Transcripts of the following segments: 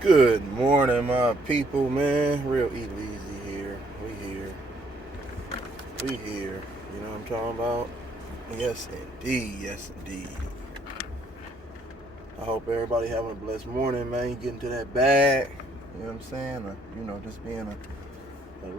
Good morning, my people, man. Real E-Leezy here. We here. We here. You know what I'm talking about? Yes, indeed. Yes, indeed. I hope everybody having a blessed morning, man. You getting to that bag. You know what I'm saying? Just being a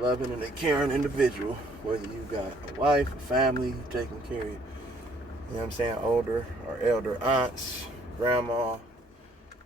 loving and a caring individual. Whether you got a wife, a family, taking care of you. You know what I'm saying? Older or elder aunts, grandma,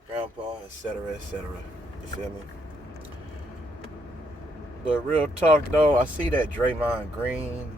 grandpa, etc., etc. You feel me? But real talk though, I see that Draymond Green,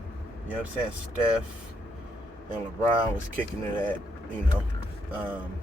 you know what I'm saying, Steph and LeBron was kicking it um,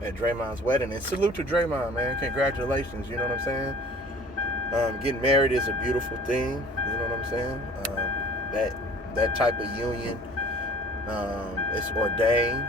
at Draymond's wedding. And salute to Draymond, man. Congratulations, you know what I'm saying? Getting married is a beautiful thing, you know what I'm saying? That type of union is ordained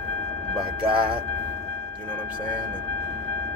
by God, you know what I'm saying? And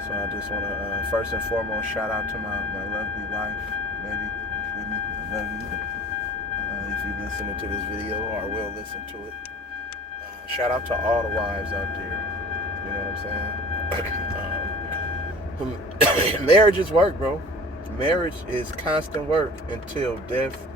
so I just want to, first and foremost, shout out to my lovely wife, baby. You feel me? I love you. If you're listening to this video or will listen to it, shout out to all the wives out there. You know what I'm saying? Marriage is work, bro. Marriage is constant work until death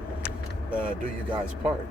do you guys part.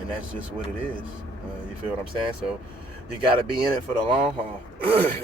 And that's just what it is. You feel what I'm saying? So you got to be in it for the long haul.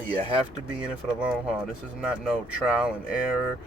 You have to be in it for the long haul. This is not no trial and error.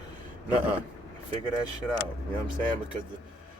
Nuh-uh. Figure that shit out. You know what I'm saying? Because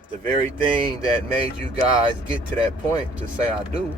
the very thing that made you guys get to that point to say I do, you know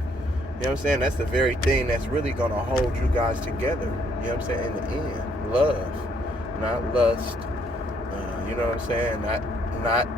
what I'm saying? That's the very thing that's really going to hold you guys together. You know what I'm saying? In the end. Love. Not lust. You know what I'm saying? Not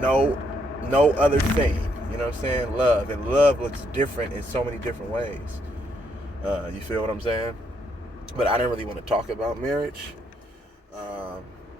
no other thing. You know what I'm saying? Love. And love looks different in so many different ways. You feel what I'm saying? But I didn't really want to talk about marriage.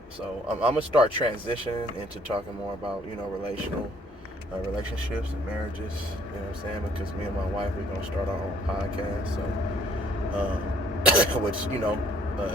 So I'm going to start transitioning into talking more about, relationships and marriages. You know what I'm saying? Because me and my wife, we're going to start our own podcast. So, which,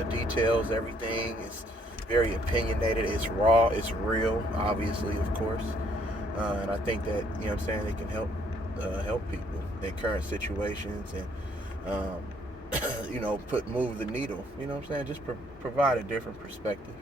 details everything. It's very opinionated. It's raw. It's real, obviously, of course. And I think that, you know what I'm saying, it can help people in current situations and, move the needle. You know what I'm saying? Just provide a different perspective.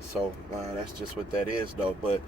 So that's just what that is, though. But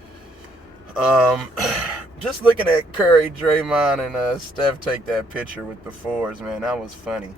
just looking at Curry, Draymond, and Steph take that picture with the fours, man, that was funny.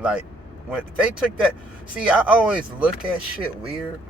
Like, when they took that... See, I always look at shit weird.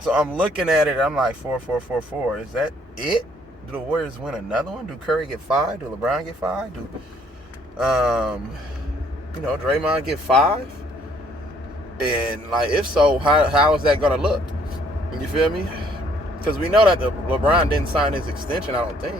So I'm looking at it, I'm like, 4-4-4-4. Is that it? Do the Warriors win another one? Do Curry get 5? Do LeBron get 5? Do Draymond get 5? And, like, if so, how is that going to look? You feel me? Because we know that LeBron didn't sign his extension, I don't think.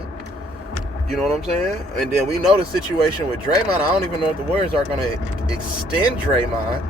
You know what I'm saying? And then we know the situation with Draymond. I don't even know if the Warriors are going to extend Draymond.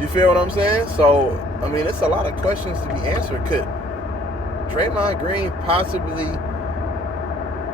You feel what I'm saying? So, I mean, it's a lot of questions to be answered. Could Draymond Green possibly,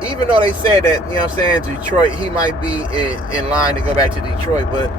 even though they said that, you know what I'm saying, Detroit, he might be in line to go back to Detroit, but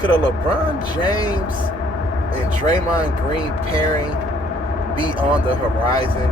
could a LeBron James and Draymond Green pairing be on the horizon?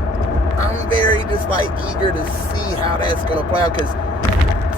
I'm very eager to see how that's going to play out, because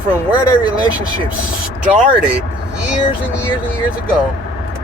from where their relationship started years and years and years ago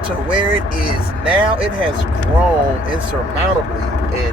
to where it is now, it has grown insurmountably, and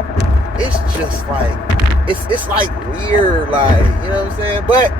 it's just like it's like weird, like, you know what I'm saying? But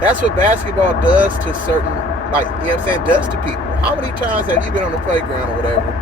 that's what basketball does to certain, like, you know what I'm saying, does to people. How many times have you been on the playground or whatever,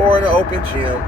or in an open gym,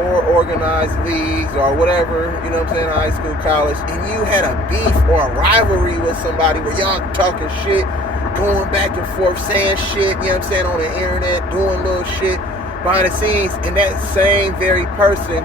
or organized leagues, or whatever, you know what I'm saying, high school, college, and you had a beef or a rivalry with somebody where y'all talking shit, going back and forth, saying shit, you know what I'm saying, on the internet, doing little shit behind the scenes, and that same very person,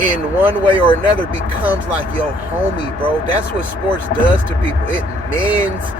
in one way or another, becomes like your homie, bro. That's what sports does to people. It mends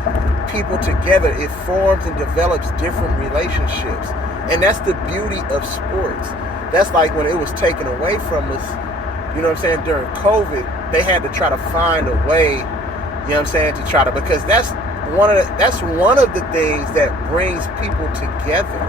people together. It forms and develops different relationships. And that's the beauty of sports. That's like when it was taken away from us, you know what I'm saying, during COVID, they had to try to find a way, you know what I'm saying, to try to, because that's one of the things that brings people together.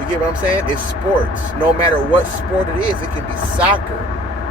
You get what I'm saying? It's sports. No matter what sport it is, it can be soccer,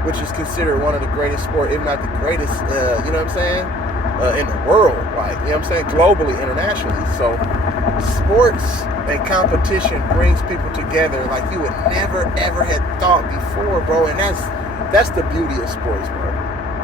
which is considered one of the greatest sports, if not the greatest, you know what I'm saying? in the world, like, you know what I'm saying, globally, internationally. So sports and competition brings people together like you would never ever had thought before, bro. And that's the beauty of sports, bro.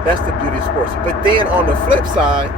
That's the beauty of sports. But then on the flip side,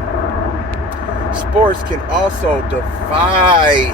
sports can also divide,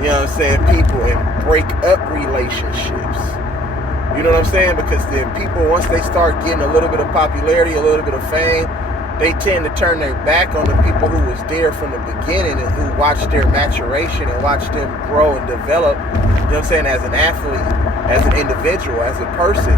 you know what I'm saying, people and break up relationships. You know what I'm saying? Because then people, once they start getting a little bit of popularity, a little bit of fame, they tend to turn their back on the people who was there from the beginning and who watched their maturation and watched them grow and develop, you know what I'm saying, as an athlete, as an individual, as a person.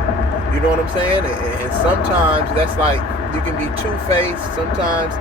You know what I'm saying? And sometimes that's like, you can be two-faced. Sometimes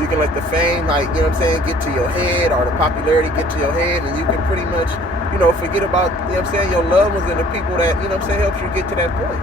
you can let the fame, like, you know what I'm saying, get to your head, or the popularity get to your head, and you can pretty much, you know, forget about, you know what I'm saying, your loved ones and the people that, you know what I'm saying, helps you get to that point.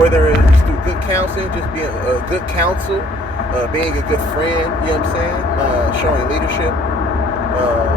Whether it's through good counseling, just being a good counsel, being a good friend, you know what I'm saying, showing leadership,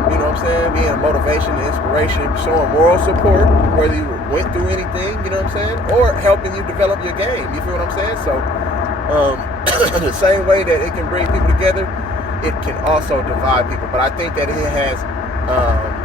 you know what I'm saying, being motivation and inspiration, showing moral support, whether you went through anything, you know what I'm saying, or helping you develop your game, you feel what I'm saying? So, the same way that it can bring people together, it can also divide people. But I think that it has,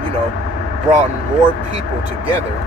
you know, brought more people together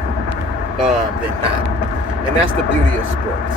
than not. And that's the beauty of sports.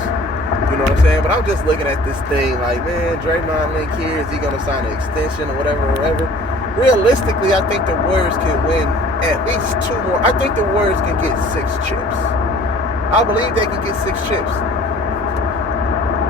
You know what I'm saying? But I'm just looking at this thing like, man, Draymond link here. Is he going to sign an extension or whatever, whatever? Realistically, I think the Warriors can win at least 2 more. I think the Warriors can get 6 chips. I believe they can get 6 chips.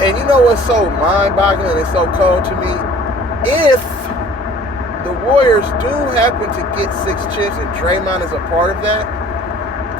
And you know what's so mind-boggling and so cold to me? If the Warriors do happen to get 6 chips and Draymond is a part of that,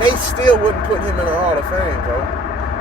they still wouldn't put him in the Hall of Fame, bro.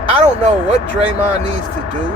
I don't know what Draymond needs to do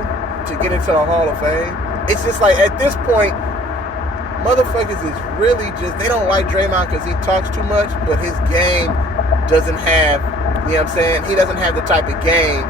to get into the Hall of Fame. It's just like, at this point, motherfuckers is really just, they don't like Draymond because he talks too much, but his game doesn't have, you know what I'm saying? He doesn't have the type of game,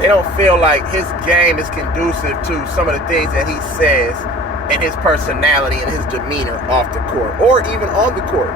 they don't feel like his game is conducive to some of the things that he says and his personality and his demeanor off the court or even on the court.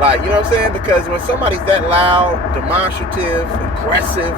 Like, you know what I'm saying? Because when somebody's that loud, demonstrative, aggressive,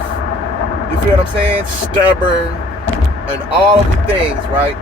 you feel what I'm saying? Stubborn, and all of the things, right?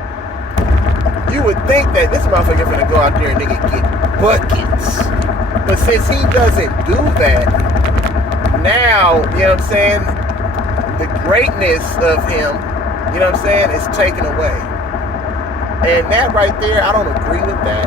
You would think that this motherfucker finna go out there and nigga get buckets. But since he doesn't do that, now, you know what I'm saying, the greatness of him, you know what I'm saying, is taken away. And that right there, I don't agree with that.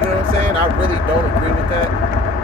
You know what I'm saying? I really don't agree with that.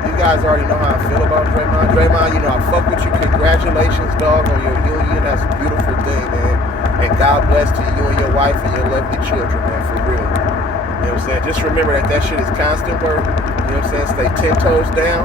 You guys already know how I feel about Draymond. Draymond, you know, I fuck with you. Congratulations, dog, on your union. That's a beautiful thing, man. And God bless to you and your wife and your lovely children, man, for real. You know what I'm saying? Just remember that shit is constant work. You know what I'm saying? Stay 10 toes down.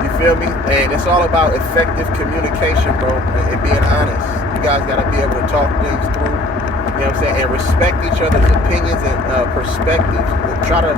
You feel me? And it's all about effective communication, bro, and being honest. You guys got to be able to talk things through. You know what I'm saying? And respect each other's opinions and perspectives. Try to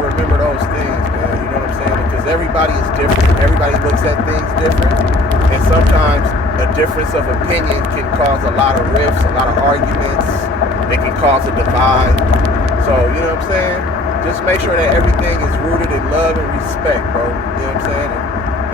remember those things, man. You know what I'm saying? Because everybody is different. Everybody looks at things different. And sometimes a difference of opinion can cause a lot of rifts, a lot of arguments. It can cause a divide. So, you know what I'm saying? Just make sure that everything is rooted in love and respect, bro. You know what I'm saying?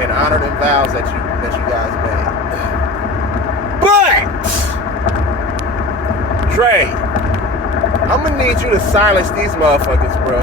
And honor them vows that you guys made. But Dre, I'm gonna need you to silence these motherfuckers, bro.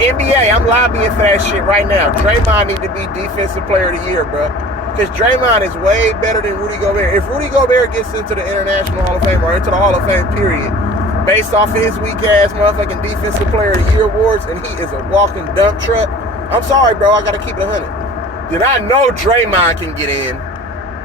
NBA, I'm lobbying for that shit right now. Draymond need to be Defensive Player of the Year, bro. Because Draymond is way better than Rudy Gobert. If Rudy Gobert gets into the International Hall of Fame or into the Hall of Fame, period, based off of his weak-ass motherfucking Defensive Player of the Year awards, and he is a walking dump truck, I'm sorry, bro. I got to keep it 100. Then I know Draymond can get in.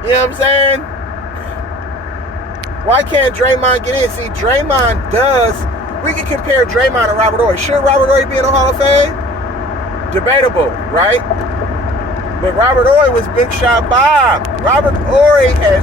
You know what I'm saying? Why can't Draymond get in? See, Draymond does. We can compare Draymond to Robert Horry. Should Robert Horry be in the Hall of Fame? Debatable, right? But Robert Horry was Big Shot Bob. Robert Horry has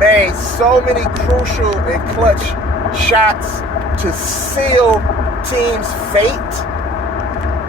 made so many crucial and clutch shots to seal teams' fate,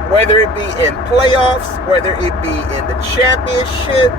whether it be in playoffs, whether it be in the championship,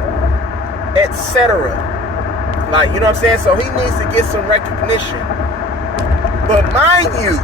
etc. Like, you know what I'm saying? So he needs to get some recognition. But mind you,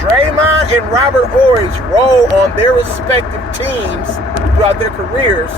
Draymond and Robert Horry's role on their respective teams throughout their careers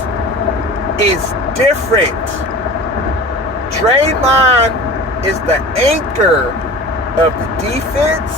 is different. Draymond is the anchor of the defense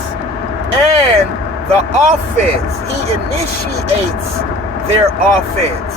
and the offense. He initiates their offense.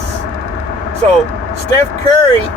So Steph Curry,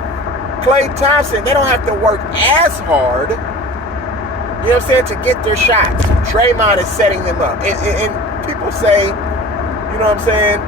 Klay Thompson, they don't have to work as hard, you know what I'm saying, to get their shots. Draymond is setting them up. And people say, you know what I'm saying,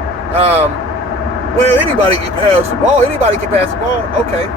well, anybody can pass the ball. Anybody can pass the ball. Okay,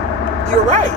you're right.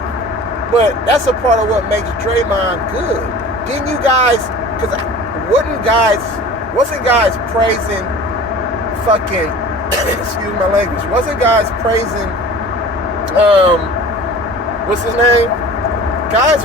But that's a part of what makes Draymond good. Didn't you guys, because wasn't guys praising fucking, excuse my language, wasn't guys praising, what's his name? Guys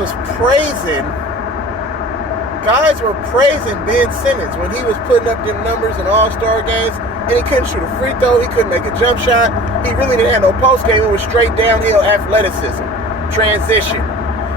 were praising Ben Simmons when he was putting up them numbers in All-Star games, and he couldn't shoot a free throw, he couldn't make a jump shot, he really didn't have no post game, it was straight downhill athleticism, transition,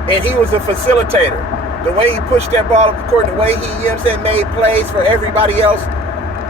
and he was a facilitator. The way he pushed that ball up the court, the way he, you know what I'm saying, made plays for everybody else,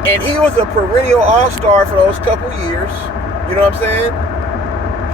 and he was a perennial All-Star for those couple years, you know what I'm saying?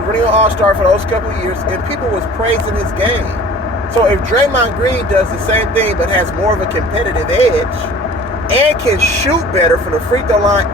Perennial All-Star for those couple years, and people was praising his game. So if Draymond Green does the same thing but has more of a competitive edge and can shoot better from the free throw line,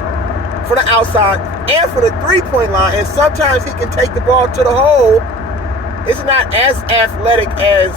from the outside, and from the three-point line, and sometimes he can take the ball to the hole, it's not as athletic as,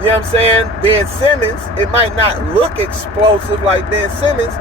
you know what I'm saying, Ben Simmons. It might not look explosive like Ben Simmons,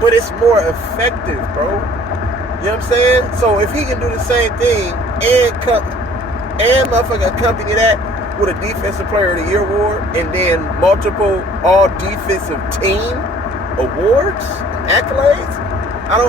but it's more effective, bro. You know what I'm saying? So if he can do the same thing and motherfucker accompany that with a Defensive Player of the Year award and then multiple all-defensive team awards and accolades,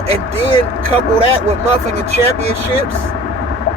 and then couple that with motherfucking championships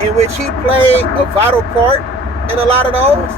in which he played a vital part in a lot of those.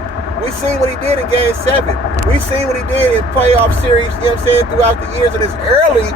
We seen what he did in Game 7. We seen what he did in playoff series, you know what I'm saying, throughout the years, in his early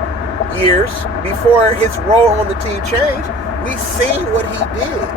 years, before his role on the team changed. We seen what he did.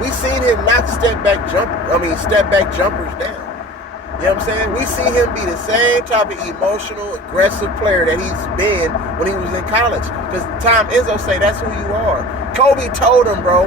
We seen him not step back jumpers down. You know what I'm saying? We see him be the same type of emotional, aggressive player that he's been when he was in college. Because Tom Izzo say that's who you are. Kobe told him, bro.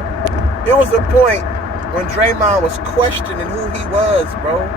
There was a point when Draymond was questioning who he was, bro.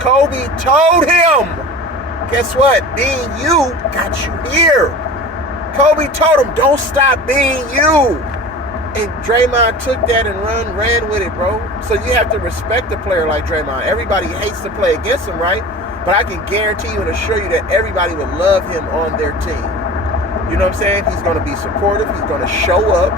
Kobe told him, guess what? Being you got you here. Kobe told him, don't stop being you. And Draymond took that and ran with it, bro. So you have to respect a player like Draymond. Everybody hates to play against him, right? But I can guarantee you and assure you that everybody would love him on their team. You know what I'm saying? He's going to be supportive. He's going to show up.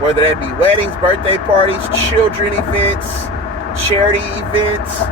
Whether that be weddings, birthday parties, children events, charity events.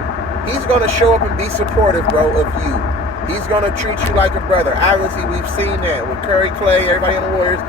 He's going to show up and be supportive, bro, of you. He's going to treat you like a brother. Obviously, we've seen that with Curry, Klay, everybody on the Warriors.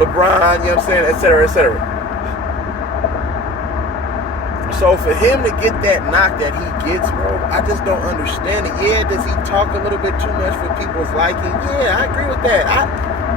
LeBron, you know what I'm saying, et cetera, et cetera. So for him to get that knock that he gets, bro, I just don't understand it. Yeah, does he talk a little bit too much for people's liking? Yeah, I agree with that.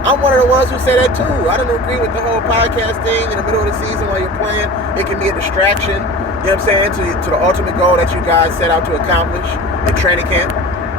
I'm one of the ones who say that too. I don't agree with the whole podcast thing in the middle of the season while you're playing. It can be a distraction, you know what I'm saying, to the ultimate goal that you guys set out to accomplish in training camp.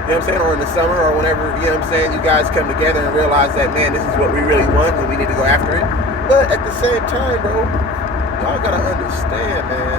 You know what I'm saying, or in the summer, or whenever, you know what I'm saying, you guys come together and realize that, man, this is what we really want and we need to go after it. But at the same time, bro, y'all gotta understand, man,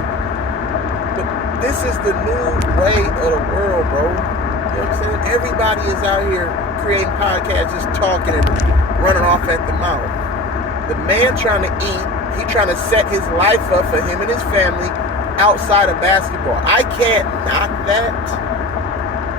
but this is the new way of the world, bro. You know what I'm saying? Everybody is out here creating podcasts, just talking and running off at the mouth. The man trying to eat, he trying to set his life up for him and his family outside of basketball. I can't knock that.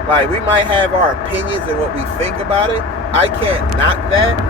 Like, we might have our opinions and what we think about it. I can't knock that.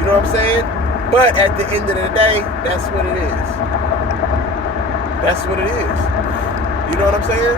You know what I'm saying? But at the end of the day, that's what it is. That's what it is. You know what I'm saying?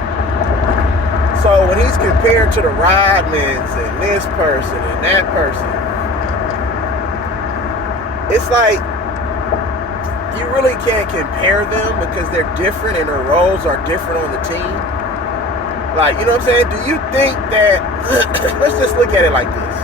So when he's compared to the Rodmans and this person and that person, it's like you really can't compare them because they're different and their roles are different on the team. Like, you know what I'm saying? Do you think that, let's just look at it like this.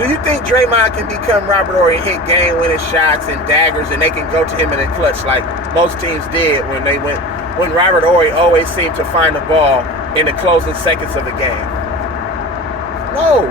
Do you think Draymond can become Robert Horry and hit game-winning shots and daggers and they can go to him in a clutch like most teams did when Robert Horry always seemed to find the ball in the closing seconds of the game? No.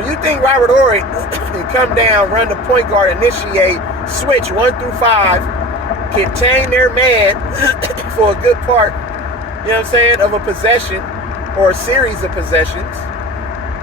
Do you think Robert Horry can come down, run the point guard, initiate, switch 1 through 5, contain their man for a good part, you know what I'm saying, of a possession or a series of possessions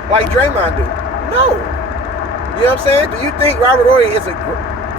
like Draymond do? No. You know what I'm saying? Do you think Robert Horry is a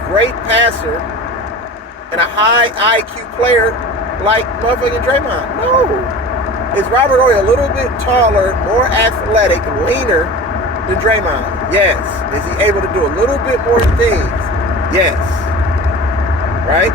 great passer and a high IQ player like motherfucking Draymond? No. Is Robert Horry a little bit taller, more athletic, leaner than Draymond? Yes. Is he able to do a little bit more things? Yes. Right?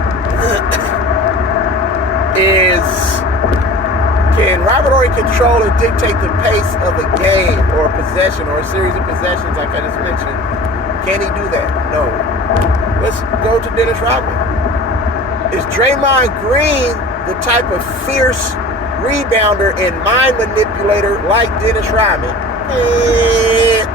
Can Robert Horry control and dictate the pace of a game or a possession or a series of possessions like I just mentioned? Can he do that? No. Let's go to Dennis Rodman. Is Draymond Green the type of fierce rebounder and mind manipulator like Dennis Rodman?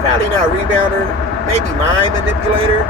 Probably not rebounder, maybe mind manipulator.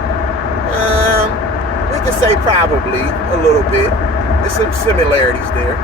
We can say probably a little bit. There's some similarities there.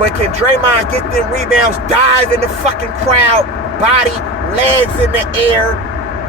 But can Draymond get them rebounds, dive in the fucking crowd, body, legs in the air,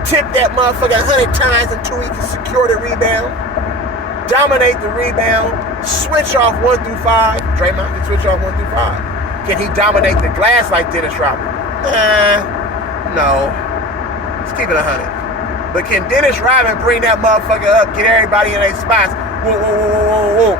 tip that motherfucker 100 times until he can secure the rebound, dominate the rebound, switch off 1 through 5? Draymond can switch off 1 through 5. Can he dominate the glass like Dennis Rodman? No. Let's keep it 100. But can Dennis Rodman bring that motherfucker up, get everybody in their spots? Whoa, whoa, whoa, whoa, whoa, whoa.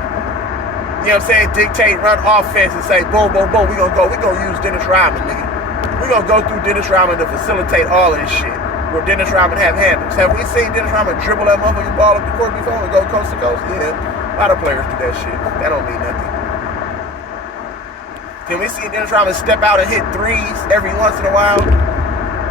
You know what I'm saying? Dictate, run offense and say, boom, boom, boom. We gonna use Dennis Rodman, nigga. We gonna go through Dennis Rodman to facilitate all of this shit. Where Dennis Rodman have handles. Have we seen Dennis Rodman dribble that motherfucking ball up the court before and go coast to coast? Yeah. A lot of players do that shit. That don't mean nothing. Can we see Dennis Rodman step out and hit threes every once in a while?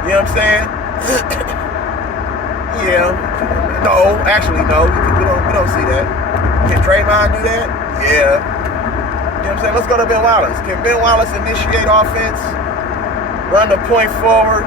You know what I'm saying? Yeah. No, actually, no. We don't see that. Can Draymond do that? Yeah. You know what I'm saying? Let's go to Ben Wallace. Can Ben Wallace initiate offense? Run the point forward?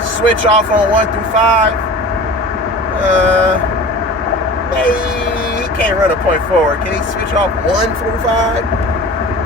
Switch off on 1 through 5? He can't run a point forward. Can he switch off 1 through 5?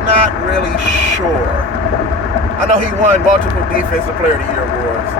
Not really sure. I know he won multiple Defensive Player of the Year awards.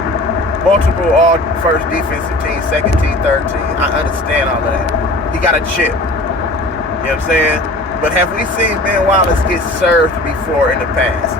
Multiple all-first defensive team, second team, third team. I understand all of that. He got a chip. You know what I'm saying? But have we seen Ben Wallace get served before in the past?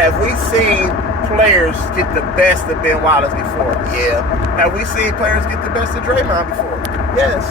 Have we seen players get the best of Ben Wallace before? Yeah. Have we seen players get the best of Draymond before? Yes.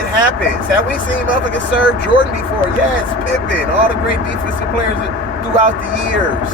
It happens. Have we seen motherfuckers serve Jordan before? Yes. Pippen, all the great defensive players throughout the years.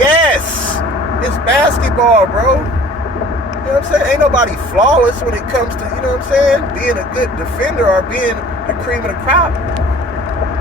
Yes. It's basketball, bro. You know what I'm saying? Ain't nobody flawless when it comes to, you know what I'm saying, being a good defender or being the cream of the crop. You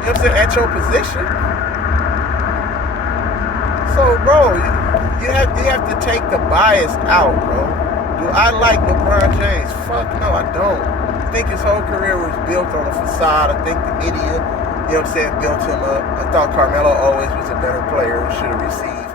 know what I'm saying? At your position. So, bro, you have to take the bias out, bro. Do I like LeBron James? Fuck no, I don't. I think his whole career was built on a facade. I think the media, you know what I'm saying, built him up. I thought Carmelo always was a better player and should have received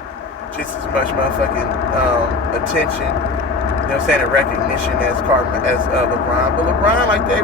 just as much motherfucking attention, you know what I'm saying, and recognition as LeBron. But LeBron, like they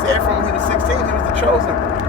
said from when he was 16, he was the chosen one.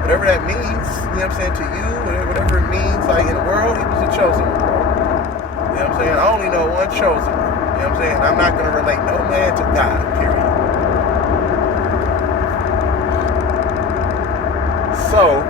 Whatever that means, you know what I'm saying, to you, whatever it means, like in the world, he was the chosen one, bro. You know what I'm saying? I only know one chosen one. You know what I'm saying? I'm not going to relate no man to God, period. So,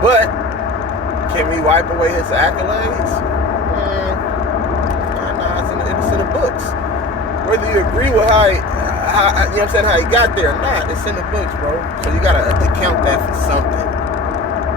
but can we wipe away his accolades? Nah, it's in the books. Whether you agree with how you know what I'm saying, how he got there or not, it's in the books, bro. So you gotta account that for something.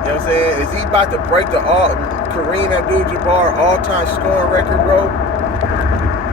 You know what I'm saying? Is he about to break the Kareem Abdul-Jabbar all-time scoring record, bro?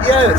Yes.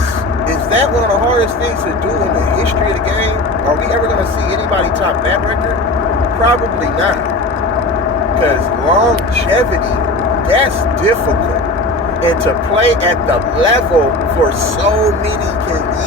Is that one of the hardest things to do in the history of the game? Are we ever gonna see anybody top that record? Probably not. Because longevity, that's difficult. And to play at the level for so many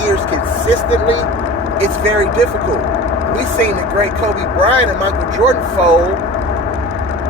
years consistently, it's very difficult. We've seen the great Kobe Bryant and Michael Jordan fold.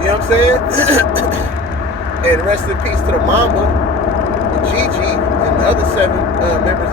You know what I'm saying? And rest in peace to the Mamba, and Gigi, and the other 7 members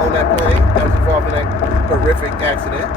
on that plane that was involved in that horrific accident.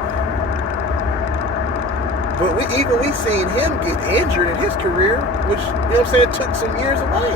But we've seen him get injured in his career, which, you know what I'm saying, took some years away.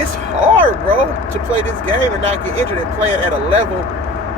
It's hard, bro, to play this game and not get injured and play it at a level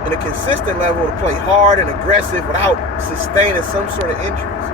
and a consistent level to play hard and aggressive without sustaining some sort of injuries.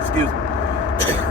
Excuse me.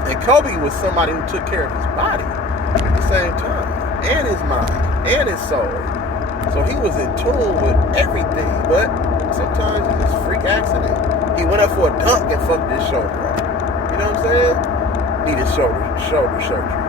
And Kobe was somebody who took care of his body at the same time, and his mind, and his soul. So he was in tune with everything, but sometimes it's just freak accident. He went up for a dunk and fucked his shoulder off. You know what I'm saying? Needed shoulder surgery.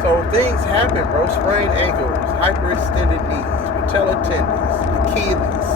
So things happen, bro. Sprained ankles, hyperextended knees, patella tendons, Achilles.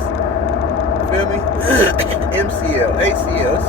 Feel me? MCL, ACLs.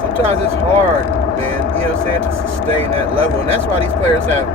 Sometimes it's hard, man, you know what I'm saying, to sustain that level. And that's why these players have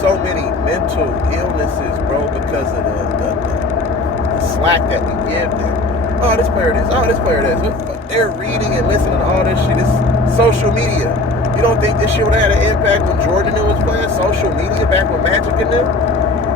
so many mental illnesses, bro, because of the slack that we give them. Oh, this player this. Oh, this player this. They're reading and listening to all this shit. It's social media. You don't think this shit would have had an impact when Jordan and them was playing social media back when Magic and them?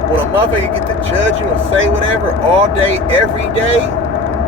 When a motherfucker get to judge you and say whatever all day, every day,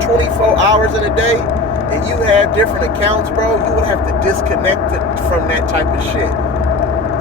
24 hours in a day, and you have different accounts, bro, you would have to disconnect from that type of shit.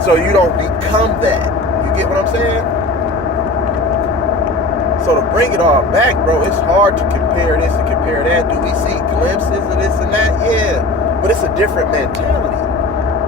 So you don't become that. You get what I'm saying? So to bring it all back, bro, it's hard to compare this and compare that. Do we see glimpses of this and that? Yeah. But it's a different mentality.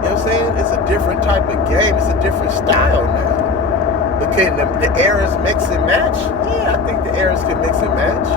You know what I'm saying? It's a different type of game. It's a different style now. But can the eras mix and match? Yeah, I think the eras can mix and match.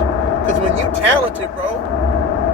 Because when you talented, bro,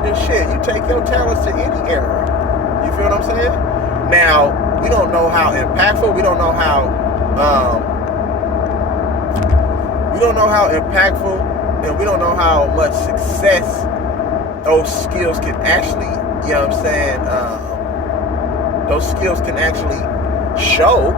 then shit, you take your talents to any era. You feel what I'm saying? Now, we don't know how impactful, we don't know how impactful, and we don't know how much success those skills can actually, you know what I'm saying, those skills can actually show.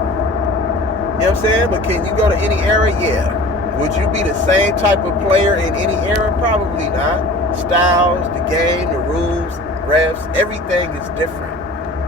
You know what I'm saying? But can you go to any era? Yeah. Would you be the same type of player in any era? Probably not. Styles, the game, the rules, refs, everything is different.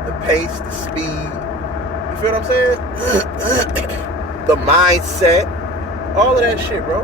The pace, the speed. You feel what I'm saying? The mindset. All of that shit, bro.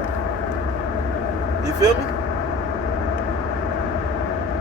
You feel me?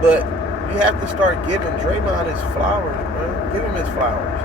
But you have to start giving Draymond his flowers, bro. Give him his flowers.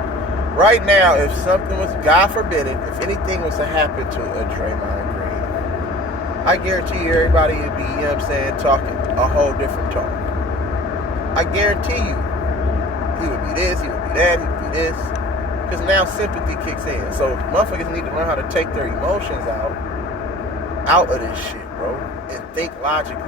Right now, if something was, God forbid it, if anything was to happen to a Draymond Green, I guarantee you everybody would be, you know what I'm saying, talking a whole different talk. I guarantee you, he would be this, he would be that, he would be this. Because now sympathy kicks in. So motherfuckers need to learn how to take their emotions out of this shit, bro, and think logically.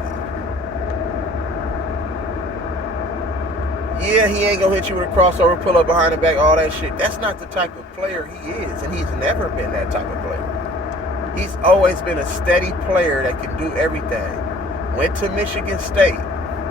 Yeah, he ain't gonna hit you with a crossover, pull up behind the back, all that shit. That's not the type of player he is, and he's never been that type of player. He's always been a steady player that can do everything. Went to Michigan State.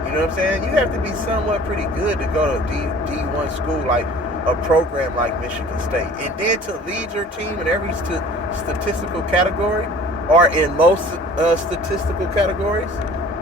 You know what I'm saying? You have to be somewhat pretty good to go to D1 school, like a program like Michigan State. And then to lead your team in every statistical category, or in most statistical categories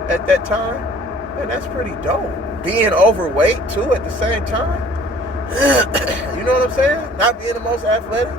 at that time, man, that's pretty dope. Being overweight, too, at the same time. You know what I'm saying? Not being the most athletic.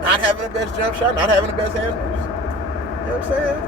Not having the best jump shot. Not having the best handles. You know what I'm saying?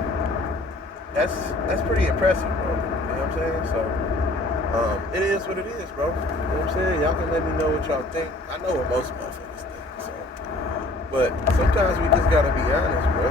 That's pretty impressive, bro. You know what I'm saying? So, it is what it is, bro. You know what I'm saying? Y'all can let me know what y'all think. I know what most motherfuckers think, so. But sometimes we just gotta be honest, bro.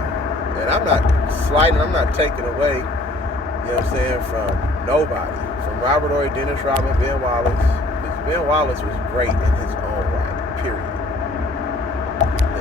And I'm not slighting, I'm not taking away, you know what I'm saying, from nobody. From Robert Ory, Dennis Rodman, Ben Wallace. Because Ben Wallace was great in his own right, period.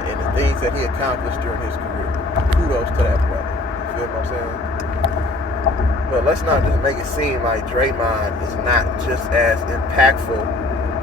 And the things that he accomplished during his career. Kudos to that brother. You feel what I'm saying? But let's not just make it seem like Draymond is not just as impactful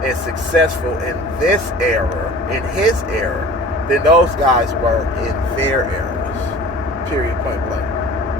and successful in this era, in his era, than those guys were in their eras. Period, point blank.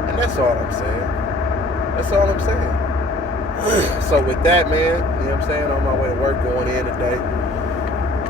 And that's all I'm saying. That's all I'm saying. So with that, man, you know what I'm saying, on my way to work, going in today,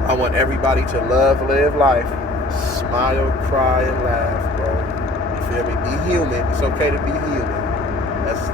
I want everybody to love, live life, smile, cry, and laugh, bro. You feel me? Be human. It's okay to be human.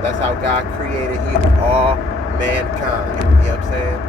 That's how God created all mankind. You know what I'm saying?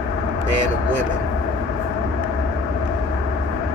Men and women.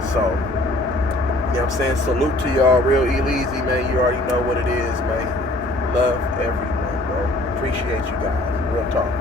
So, you know what I'm saying? Salute to y'all, real E-Leezy, man. You already know what it is, man. Love everyone, bro. Appreciate you guys. Real talk.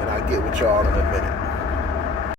And I'll get with y'all in a minute.